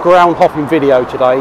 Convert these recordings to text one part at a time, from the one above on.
ground hopping video today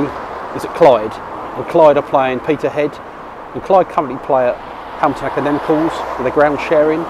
is at Clyde. And Clyde are playing Peterhead, and Clyde currently play at Hamilton Academicals with their ground sharing.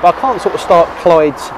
But I can't sort of start Clyde's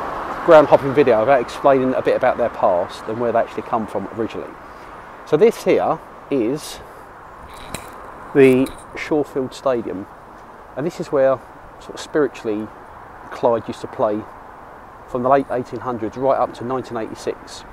ground hopping video without explaining a bit about their past and where they actually come from originally. So this here is the Shorefield Stadium, and this is where sort of spiritually Clyde used to play from the late 1800s right up to 1986.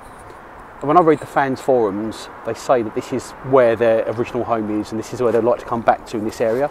And when I read the fans forums, they say that this is where their original home is and this is where they'd like to come back to in this area.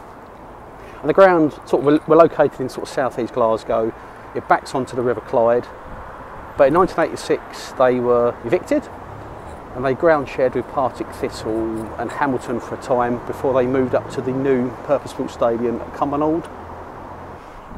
And the ground sort of we're located in sort of southeast Glasgow. It backs onto the River Clyde. But in 1986 they were evicted and they ground shared with Partick Thistle and Hamilton for a time before they moved up to the new purpose-built stadium at Cumbernauld.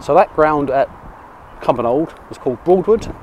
So that ground at Cumbernauld was called Broadwood,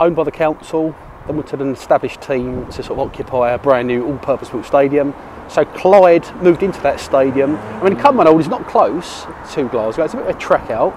owned by the council. They wanted an established team to sort of occupy a brand new all-purpose-built stadium. So Clyde moved into that stadium. I mean, Cumbernauld is not close to Glasgow, it's a bit of a trek out,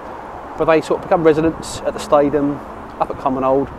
but they sort of become residents at the stadium up at Cumbernauld,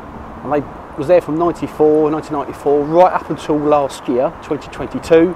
and they was there from 1994, right up until last year, 2022,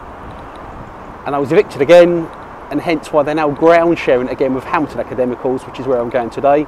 and I was evicted again, and hence why they're now ground sharing again with Hamilton Academicals, which is where I'm going today.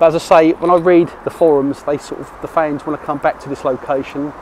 But as I say, when I read the forums, the fans want to come back to this location,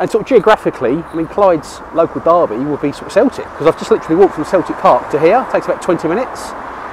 and sort of geographically, I mean, Clyde's local derby would be sort of Celtic, because I've just literally walked from Celtic Park to here. It takes about 20 minutes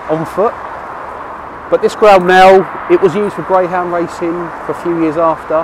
on foot. But this ground now, it was used for greyhound racing for a few years after,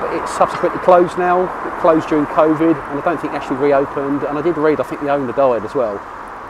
but it's subsequently closed now. It closed during COVID, and I don't think it actually reopened. And I did read, I think the owner died as well.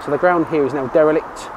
So the ground here is now derelict,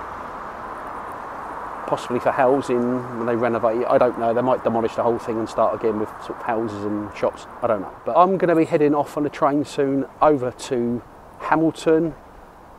possibly for housing when they renovate it. I don't know, they might demolish the whole thing and start again with sort of houses and shops, I don't know. But I'm going to be heading off on the train soon over to Hamilton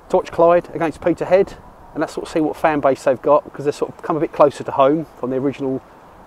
to watch Clyde against Peterhead, and let's sort of see what fan base they've got, because they've sort of come a bit closer to home from the original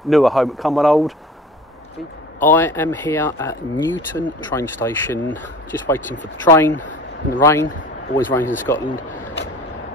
newer home at Cumbernauld. I am here at Newton train station, just waiting for the train in the rain. Always rains in Scotland.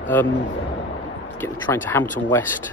Getting the train to Hamilton West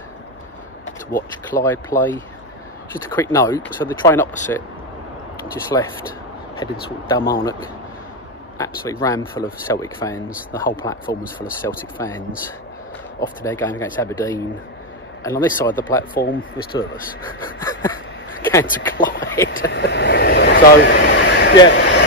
to watch Clyde play. Just a quick note, so the train opposite just left, heading to Dalmarnock, absolutely rammed full of Celtic fans. The whole platform was full of Celtic fans off to their game against Aberdeen, and on this side of the platform there's two of us going to Clyde.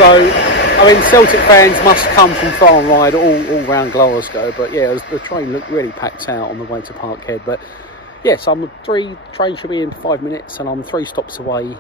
So I mean, Celtic fans must come from far and wide all around Glasgow, but yeah, the train looked really packed out on the way to Parkhead. But yes, train should be in 5 minutes, and I'm 3 stops away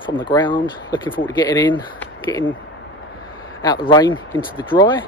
from the ground. Looking forward to getting out the rain into the dry.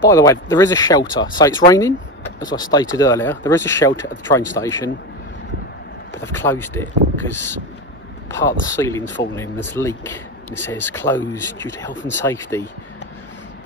By the way, there is a shelter. So it's raining, as I stated earlier. There is a shelter at the train station, but they've closed it because part of the ceiling's fallen in. There's a leak. It says closed due to health and safety.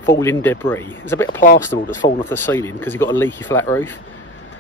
Falling debris. There's a bit of plasterboard that's fallen off the ceiling because you've got a leaky flat roof.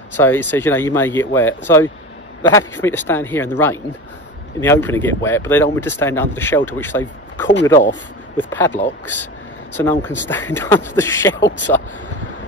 So it says, you know, you may get wet. So they're happy for me to stand here in the rain, in the open, and get wet, but they don't want me to stand under the shelter, which they've cordoned off with padlocks so no one can stand under the shelter.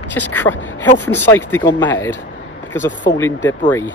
Just health and safety gone mad because of falling debris.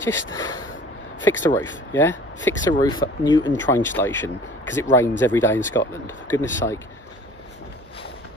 Just fix the roof, yeah? Fix the roof at Newton train station, because it rains every day in Scotland, for goodness sake.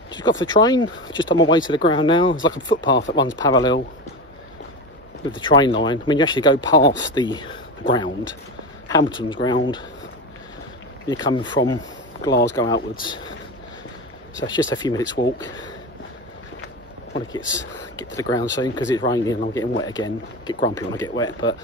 Just got off the train, just on my way to the ground now. There's like a footpath that runs parallel with the train line. I mean, you actually go past the ground, Hamilton's ground, you're coming from Glasgow outwards. So it's just a few minutes walk. I want to get to the ground soon because it's raining and I'm getting wet again. Get grumpy when I get wet, but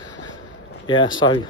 yeah, so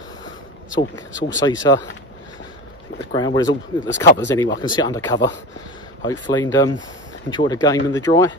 it's all Caesar. The ground where there's covers anyway. I can sit under cover, hopefully, and enjoy the game in the dry.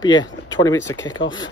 But yeah, 20 minutes to kick off.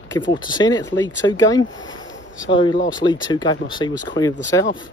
Looking forward to seeing it. It's a League 2 game. So last League 2 game I see was Queen of the South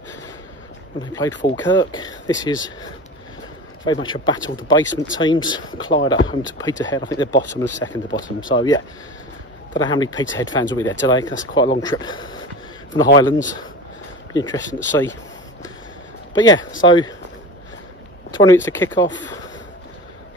when they played Falkirk. This is very much a battle of the basement teams. Clyde at home to Peterhead. I think they're bottom and second to bottom. So yeah, don't know how many Peterhead fans will be there today. That's quite a long trip from the Highlands. Be interesting to see. But yeah, so 20 minutes to kick off.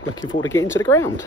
Looking forward to getting to the ground.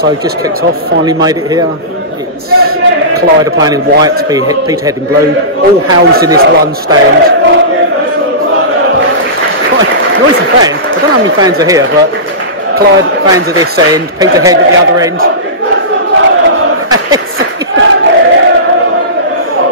So just kicked off, finally made it here. It's Clyde are playing in white, Peterhead in blue, all housed in this one stand. Quite noisy fans. I don't know how many fans are here, but Clyde fans at this end, Peterhead at the other end.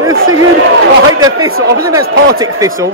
They're singing, I hate their thistle. I presume that's Partick Thistle,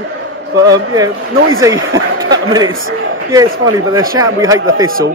but yeah, noisy couple of minutes. Yeah, it's funny, but they're shouting, we hate the thistle.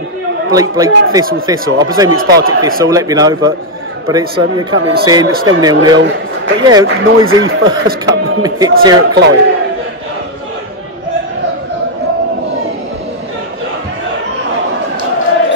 Bleep, bleep, thistle, thistle. I presume it's Partick Thistle, let me know, but it's a couple of minutes in, it's still 0-0. But yeah, noisy first couple of minutes here at Clyde.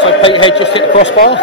So Peterhead just hit the crossbar.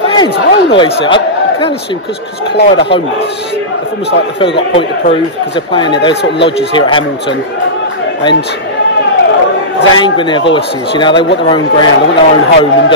Fans, well noisy. I can only assume because Clyde are homeless. It's almost like they feel got a point to prove because they're playing it. They're sort of lodgers here at Hamilton, and there's anger in their voices. You know, they want their own ground, they want their own home, and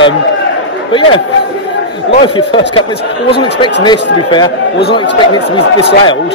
but yeah, lively first couple minutes. I wasn't expecting this, to be fair. I was not expecting it to be this loud.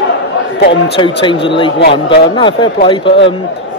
Bottom two teams in League One, but no, fair play. But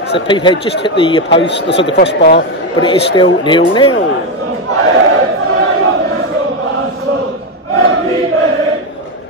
so Peterhead just hit the post, so the crossbar, but it is still 0-0.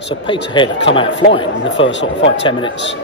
So Peterhead have come out flying in the first sort of 5-10 minutes.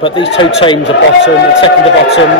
But these two teams are bottom and second to bottom,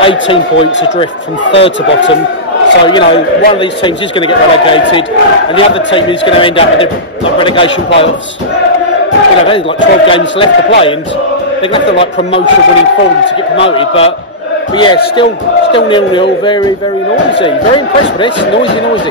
18 points adrift from third to bottom. So, you know, one of these teams is going to get relegated and the other team is going to end up with the relegation playoffs. You know, there's like 12 games left to play and they're going to have to like promotion winning form to get promoted. But yeah, still 0-0, very, very noisy. Very impressed with this, noisy.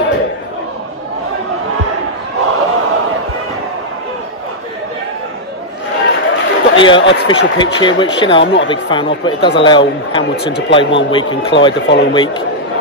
The artificial pitch here, which, you know, I'm not a big fan of, but it does allow Hamilton to play 1 week and Clyde the following week,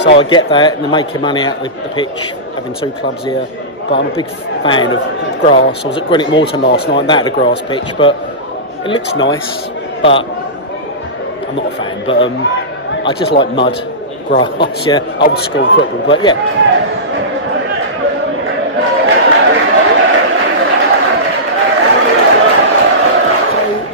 so I get that, and they're making money out of the pitch, having two clubs here. But I'm a big fan of grass. I was at Greenwich Morton last night and that had a grass pitch, but it looks nice, but I'm not a fan. But I just like mud, grass, yeah, old school football, but yeah.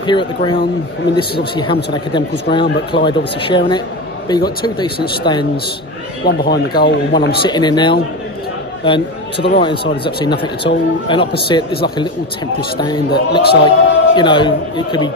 Here at the ground, I mean, this is obviously Hamilton Academical's ground, but Clyde obviously sharing it. But you've got two decent stands, one behind the goal and one I'm sitting in now. And to the right hand side is absolutely nothing at all. And opposite is like a little temporary stand that looks like, you know, it could be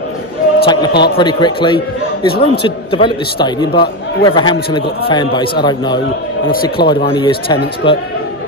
taken apart pretty quickly. There's room to develop this stadium, but whether Hamilton have got the fan base, I don't know. And obviously Clyde are only as tenants, but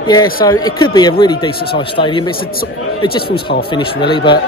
yeah, so it could be a really decent sized stadium. It just feels half finished really, but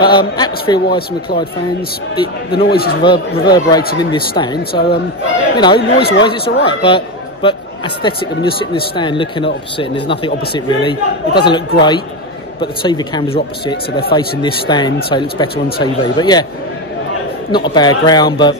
atmosphere-wise from the Clyde fans, the noise is reverberating in this stand, so you know, noise-wise it's alright, but aesthetically when you're sitting in this stand looking at opposite, and there's nothing opposite really, it doesn't look great, but the TV cameras are opposite, so they're facing this stand, so it looks better on TV. But yeah, not a bad ground, but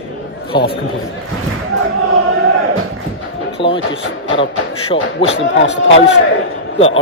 half complete. Clyde just had a shot whistling past the post. Look,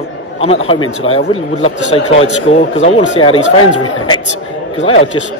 I'm at the home end today. I really would love to see Clyde score because I want to see how these fans react because they are just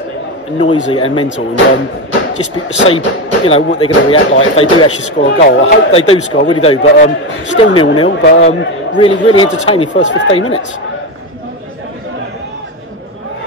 noisy and mental. And just see, you know, what they're going to react like if they do actually score a goal. I hope they do score, I really do. But still 0-0. But really, really entertaining first 15 minutes.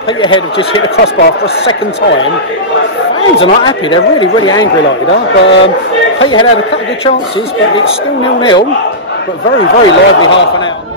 Peterhead have just hit the crossbar for a second time. Fans are not happy. They're really, really angry like that. But Peterhead had a couple of good chances, but it's still 0-0. But very, very lively half an hour.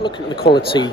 Looking at the quality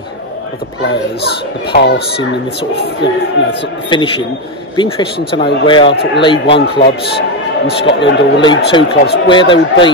of the players, the passing and the sort of, you know, sort of finishing, it'd be interesting to know where sort of League One clubs in Scotland or League Two clubs, where they would be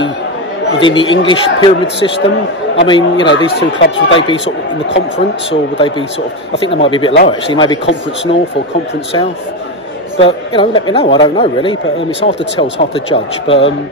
within the English pyramid system. I mean, you know, these two clubs, would they be sort of in the conference, or would they be sort of, I think they might be a bit lower actually, maybe Conference North or Conference South. But, you know, let me know, I don't know really, but it's hard to tell, it's hard to judge. But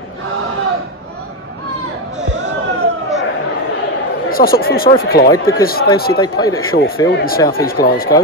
so I sort of feel sorry for Clyde because they played at Shorefield in South East Glasgow.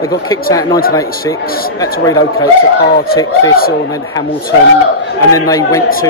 They got kicked out in 1986, had to relocate to Partick, Thistle and then Hamilton, and then they went to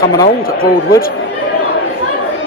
Cumbernauld at Broadwood.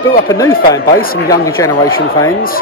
Built up a new fan base, some younger generation fans.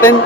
Then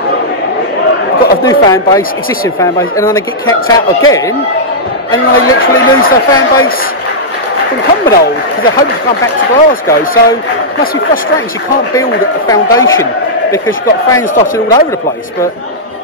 got a new fan base, existing fan base, and then they get kicked out again, and then they literally lose their fan base from Cumbernauld because they're hoping to come back to Glasgow. So it must be frustrating. You can't build a foundation because you've got fans dotted all over the place. But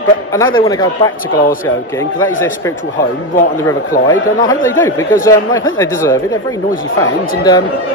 But I know they want to go back to Glasgow again because that is their spiritual home, right on the River Clyde, and I hope they do because I think they deserve it. They're very noisy fans, and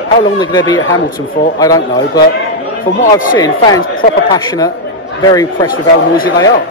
how long they're going to be at Hamilton for, I don't know. But from what I've seen, fans proper passionate, very impressed with how noisy they are.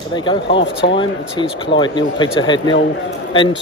So there you go, half time. It is Clyde 0, Peterhead 0, and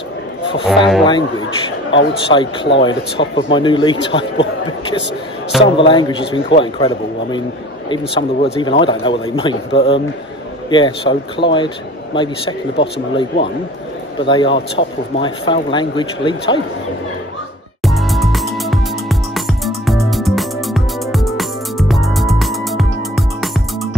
for foul language, I would say Clyde atop of my new league table because some of the language has been quite incredible. I mean, even some of the words, even I don't know what they mean. But yeah, so Clyde maybe second the bottom of League One, but they are top of my foul language league table.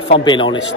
If I'm being honest,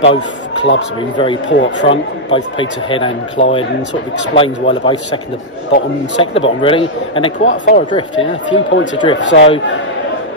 both clubs have been very poor up front, both Peterhead and Clyde, and sort of explains why they're both second to bottom really, and they're quite far adrift, yeah, a few points adrift. So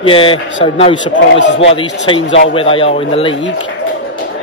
yeah, so no surprises why these teams are where they are in the league.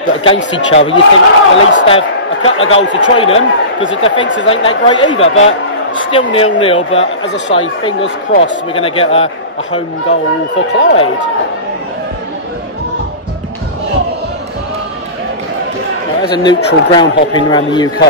But against each other, you think at least have a couple of goals to train them because the defences ain't that great either. But still 0-0. But as I say, fingers crossed, we're going to get a home goal for Clyde. As a neutral ground hopping around the UK,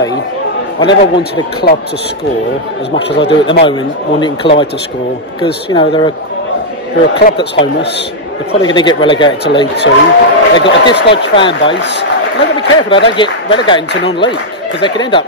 I never wanted a club to score as much as I do at the moment, wanting Clyde to score, because you know they're a club that's homeless. They're probably going to get relegated to League 2. They've got a dislodged fan base, and they've got to be careful they don't get relegated to non-league because they could end up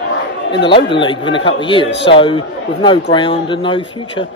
in the Lowland League within a couple of years. So with no ground and no future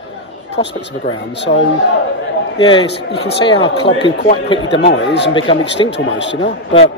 prospects of a ground, so yes, you can see how a club can quite quickly demise and become extinct almost, you know. But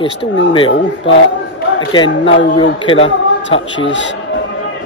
yeah, still 0-0, but again, no real killer touches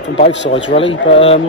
from both sides really. But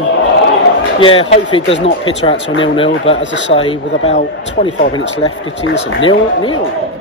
yeah, hopefully it does not peter out to a 0-0. But as I say, with about 25 minutes left, it is 0-0.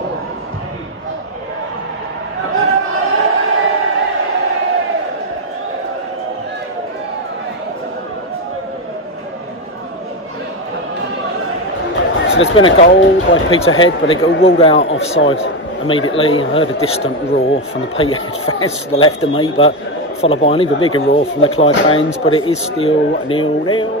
So there's been a goal by Peterhead, but it got ruled out offside immediately. I heard a distant roar from the Peterhead fans to the left of me, but followed by an even bigger roar from the Clyde fans, but it is still 0-0.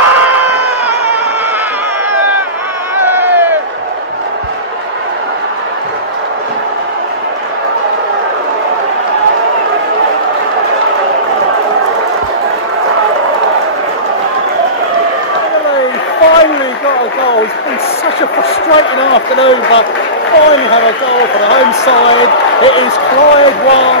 It's been such a frustrating afternoon, but finally have a goal for the home side. It is Clyde 1,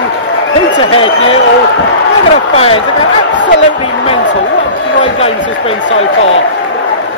Peterhead 0. Look at the fans, they're absolutely mental. What a great game this has been so far.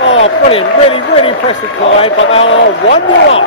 Oh, brilliant, really impressed with Clyde, but they are 1-0 up.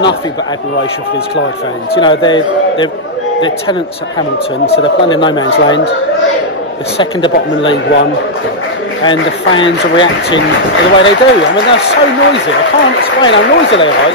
Nothing but admiration for these Clyde fans. You know, they're tenants at Hamilton, so they're playing in no man's land. They're second to bottom in League One, and the fans are reacting the way they do. I mean, they're so noisy. I can't explain how noisy they are.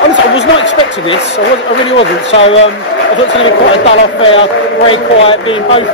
Honestly, I was not expecting this. I really wasn't. So I thought it was going to be quite a dull affair, very quiet, being both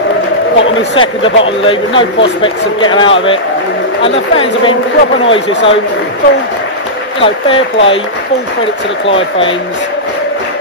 bottom and second to bottom of the league with no prospects of getting out of it. And the fans have been proper noisy. So full, you know, fair play, full credit to the Clyde fans.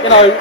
You know,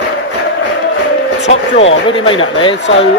top draw, I really mean that there. So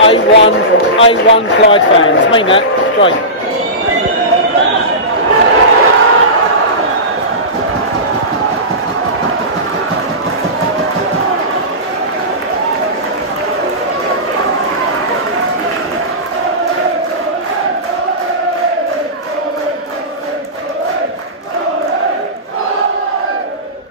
A1 Clyde fans, mean that, great.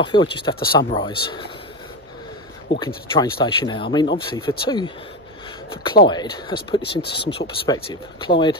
So I feel I just have to summarise. Walking to the train station now. I mean, obviously for Clyde, let's put this into some sort of perspective. Clyde,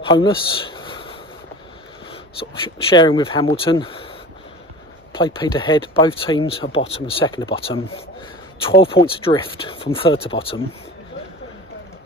homeless, sort of sharing with Hamilton, played Peterhead, both teams are bottom and second to bottom, 12 points adrift from third to bottom.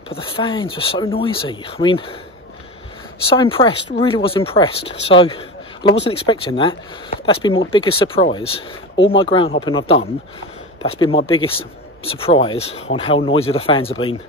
But the fans were so noisy. I mean, so impressed, really was impressed. So, well, I wasn't expecting that. That's been my biggest surprise. All my ground hopping I've done, that's been my biggest surprise on how noisy the fans have been.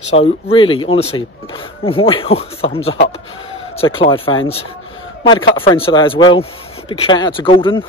So really, honestly, real thumbs up to Clyde fans. Made a couple of friends today as well. Big shout out to Gordon.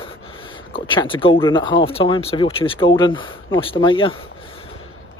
Got chatting to Gordon at half time. So if you're watching this, Gordon, nice to meet you.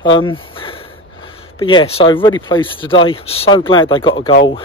But yeah, so really pleased today. So glad they got a goal.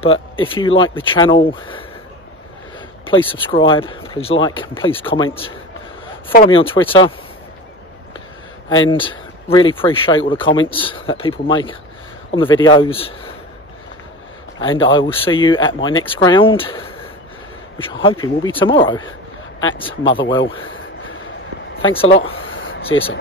But if you like the channel, please subscribe, please like, and please comment. Follow me on Twitter, and really appreciate all the comments that people make on the videos. And I will see you at my next ground, which I'm hoping will be tomorrow at Motherwell. Thanks a lot. See you soon.